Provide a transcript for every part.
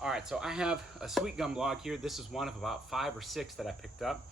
All right, so I have a sweet gum log here. This is one of about 5 or 6 that I picked up.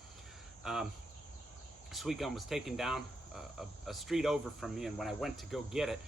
Sweet gum was taken down a street over from me, and when I went to go get it,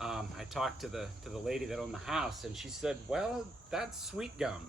I talked to the lady that owned the house, and she said, "Well, that's sweet gum,"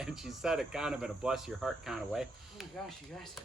and she said it kind of in a bless your heart kind of way. Oh my gosh, you guys,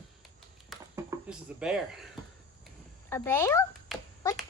this is a bear. A bear? What?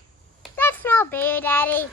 That's not a bear, Daddy.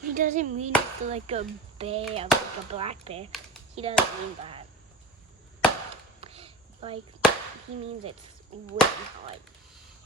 He doesn't mean it's like a bear, like a black bear. He doesn't mean that. Like, he means it's really hard.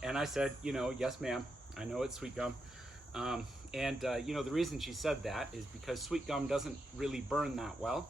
And I said, yes, ma'am. I know it's sweet gum. The reason she said that is because sweet gum doesn't really burn that well.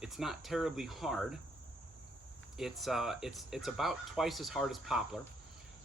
It's not terribly hard. It's about twice as hard as poplar,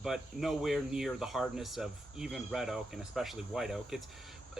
but nowhere near the hardness of even red oak and especially white oak.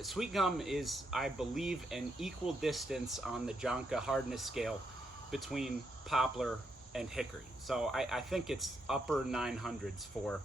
Sweet gum is, I believe, an equal distance on the Jonka hardness scale between poplar and hickory. So I think it's upper 900s for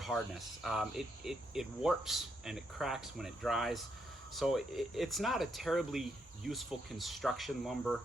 hardness. It warps and it cracks when it dries. So it's not a terribly useful construction lumber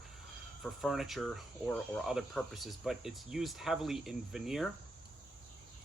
for furniture or other purposes, but it's used heavily in veneer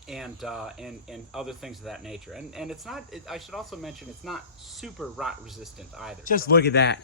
and other things of that nature. And it's not, I should also mention, it's not super rot resistant either. Just look at that.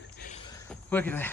Look at that.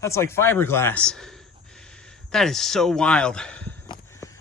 That's like fiberglass. That is so wild.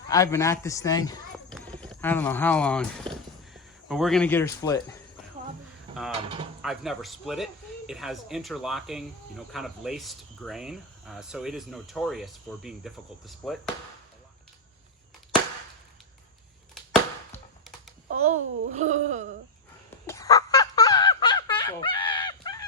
I've been at this thing, I don't know how long, but we're gonna get her split. I've never split it. It has interlocking, kind of laced grain, so it is notorious for being difficult to split. Oh. So,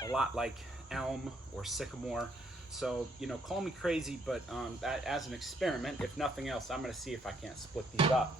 a lot like elm or sycamore. So, call me crazy, but as an experiment, if nothing else, I'm going to see if I can't split these up.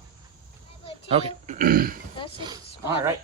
Okay. All right.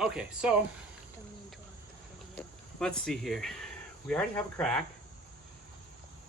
Okay, so let's see here. We already have a crack.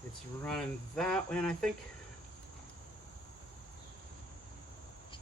It's running that way, and I think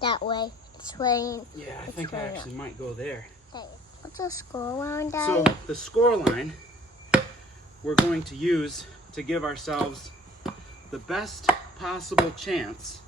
that way. It's raining. Yeah, I think I actually might go there. Hey, what's the score line, Dad? So the score line we're going to use to give ourselves the best possible chance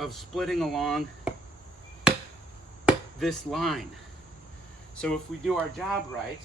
of splitting along this line. So if we do our job right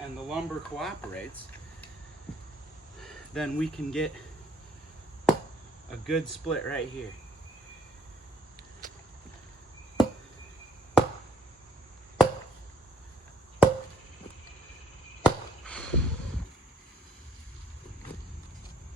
and the lumber cooperates, then we can get a good split right here.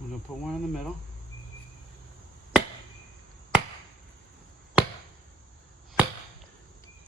I'm gonna put one in the middle.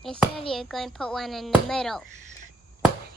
You said you're going to put one in the middle.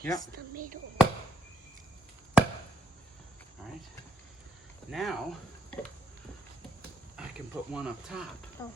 Yep. It's the middle. All right. Now I can put one up top. Oh.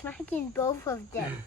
Smacking both of them.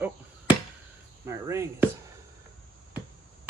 Oh, my ring is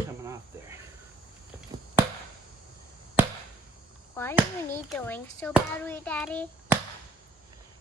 coming off there. Why do you need the ring so badly, Daddy? So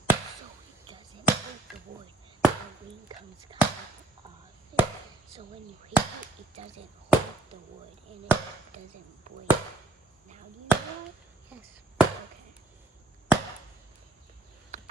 it doesn't hurt the wood. The ring comes kind of off. So when you hit it, it doesn't hurt the wood and it doesn't break. Now do you know that? Yes. Okay.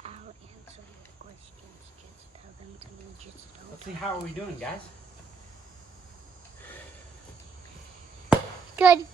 I'll answer your questions. Just tell them to me. Just don't. Let's see, how are we doing, guys? Good.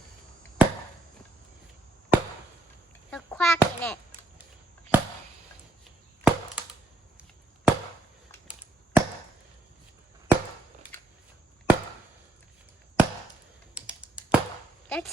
You're quacking it.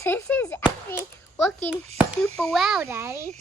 This is actually working super well, Daddy.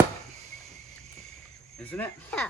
Isn't it? Yeah.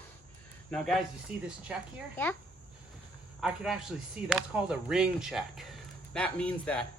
Now, guys, you see this check here? Yeah. I could actually see that's called a ring check. That means that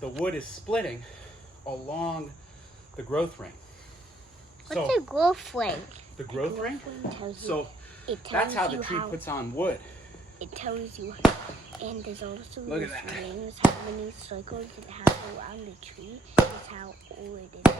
the wood is splitting along the growth ring. What's the growth ring? The growth ring? Tells you, So that's how the tree puts on wood. It tells you, and there's also Look at these that. rings, how many cycles it has around the tree. Is how old it is.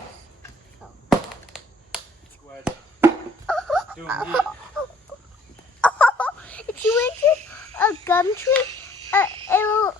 Doing that. If you went to a gum tree, it will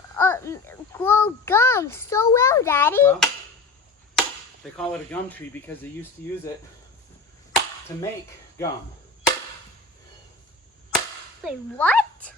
grow gum so well, Daddy. Well, they call it a gum tree because they used to use it to make gum. Wait, what?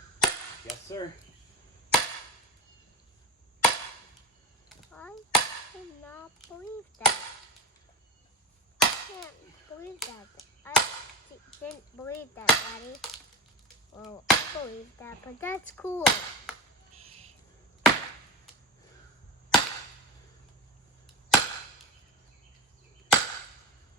Yes, sir. I cannot believe that. I can't believe that. I didn't believe that, Daddy. Well, I believe that, but that's cool.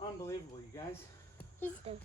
Unbelievable, you guys. Hey, the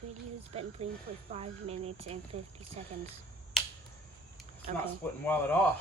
video's been playing for 5 minutes and 50 seconds. It's not splitting well at all.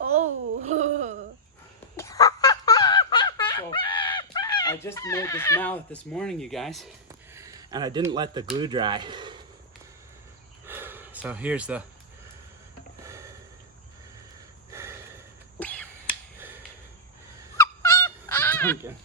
Oh. So, I just made this mallet this morning, you guys, and I didn't let the glue dry. So here's the Duncan.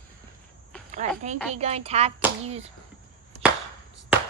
I think you're going to have to use...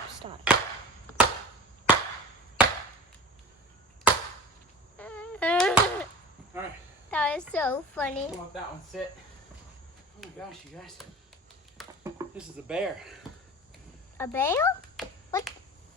Stop. All right. That was so funny. We'll let that one sit. Oh my gosh, you guys. This is a bear. A bear? What?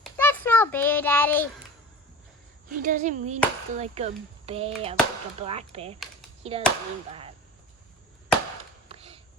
That's not a bear, Daddy. He doesn't mean it's like a bear, like a black bear. He doesn't mean that.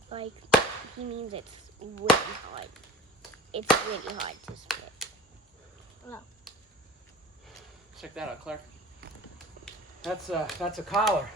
Like, he means it's really hard. It's really hard to split. Oh. Check that out, Clark. That's a collar.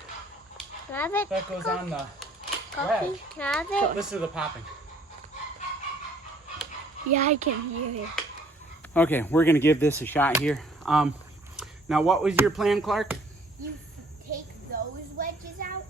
Can I have it? That goes on the Coffee? wedge. Can I have So it? listen to the popping. Yeah, I can hear it. Okay, we're gonna give this a shot here. Now what was your plan, Clark? You take those wedges out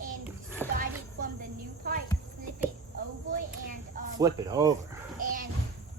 and slide it from the new part, flip it over, and Flip it over. and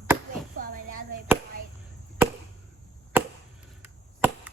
do it from another part.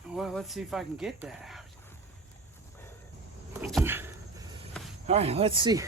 Well, let's see if I can get that out. All right, let's see.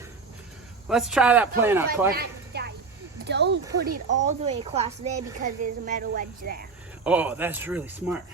Let's try that plan out, Clark. Don't put it all the way across there because there's a metal wedge there. Oh, that's really smart.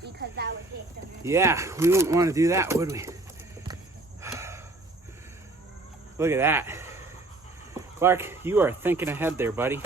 Because that would hit them. Yeah, we wouldn't want to do that, would we? Look at that. Clark, you are thinking ahead there, buddy.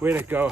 Way to go.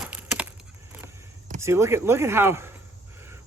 See, look at how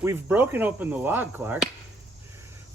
we've broken open the log, Clark,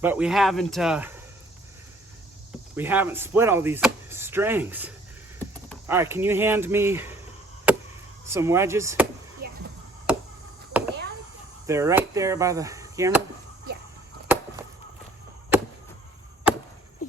but we haven't split all these strings. All right, can you hand me some wedges? Yeah. They're right there by the camera. Yeah.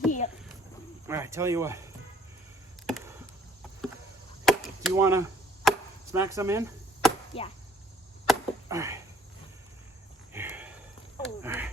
Yeah. All right, tell you what. Do you want to smack some in? Yeah. All right. Oh. All right.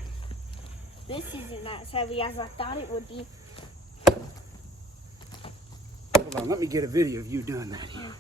This isn't as heavy as I thought it would be. Hold on, let me get a video of you doing that here.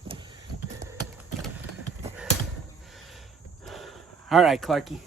All right, Clarky.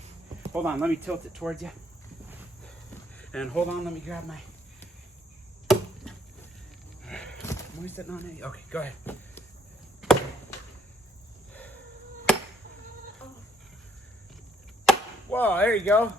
Hold on, let me tilt it towards you. And hold on, let me grab my... Am I sitting on it? Okay, go ahead. Whoa, there you go.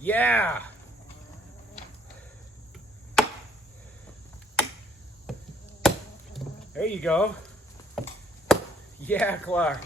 Yeah. There you go. Yeah, Clark.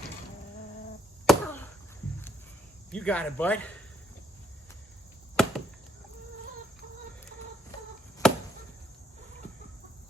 You got it, bud.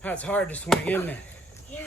That's hard to swing, isn't it? Yeah.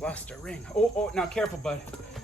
Lost a ring. Oh, now careful, bud.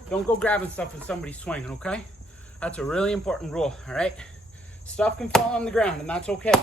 Don't go grabbing stuff when somebody's swinging, okay? That's a really important rule, all right? Stuff can fall on the ground, and that's okay.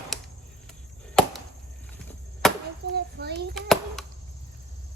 it for you, Daddy?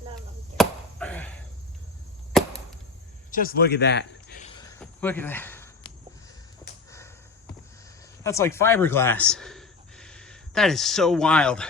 No, I'm kidding. Just look at that. Look at that. That's like fiberglass. That is so wild.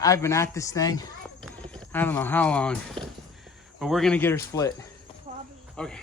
I've been at this thing, I don't know how long, but we're gonna get her split. Probably. Okay.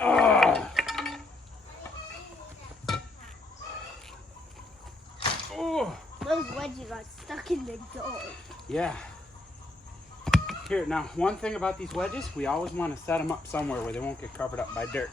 Oh. Oh. Those wedges got stuck in the door. Yeah. Here, now, one thing about these wedges, we always want to set them up somewhere where they won't get covered up by dirt.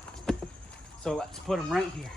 So let's put them right here.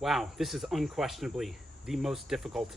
Wow, this is unquestionably the most difficult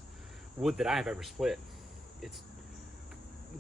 wood that I've ever split. It's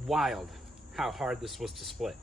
wild how hard this was to split.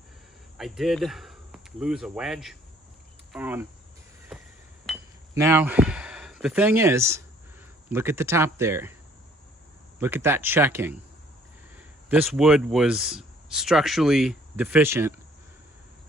I did lose a wedge. Now, the thing is, look at the top there. Look at that checking. This wood was structurally deficient.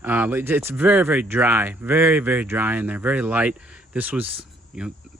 It's very, very dry. Very, very dry in there. Very light. This was,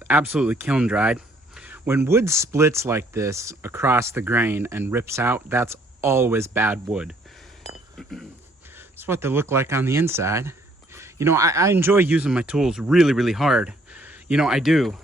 absolutely kiln dried. When wood splits like this across the grain and rips out, that's always bad wood. That's what they look like on the inside. I enjoy using my tools really, really hard. I do.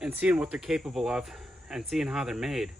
And seeing what they're capable of and seeing how they're made.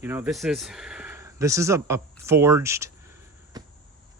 This is a forged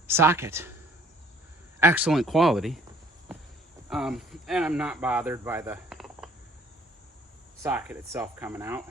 socket. Excellent quality. And I'm not bothered by the socket itself coming out.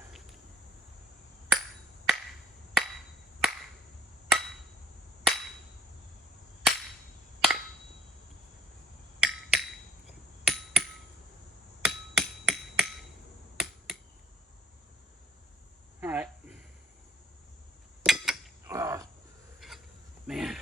All right. Oh, man.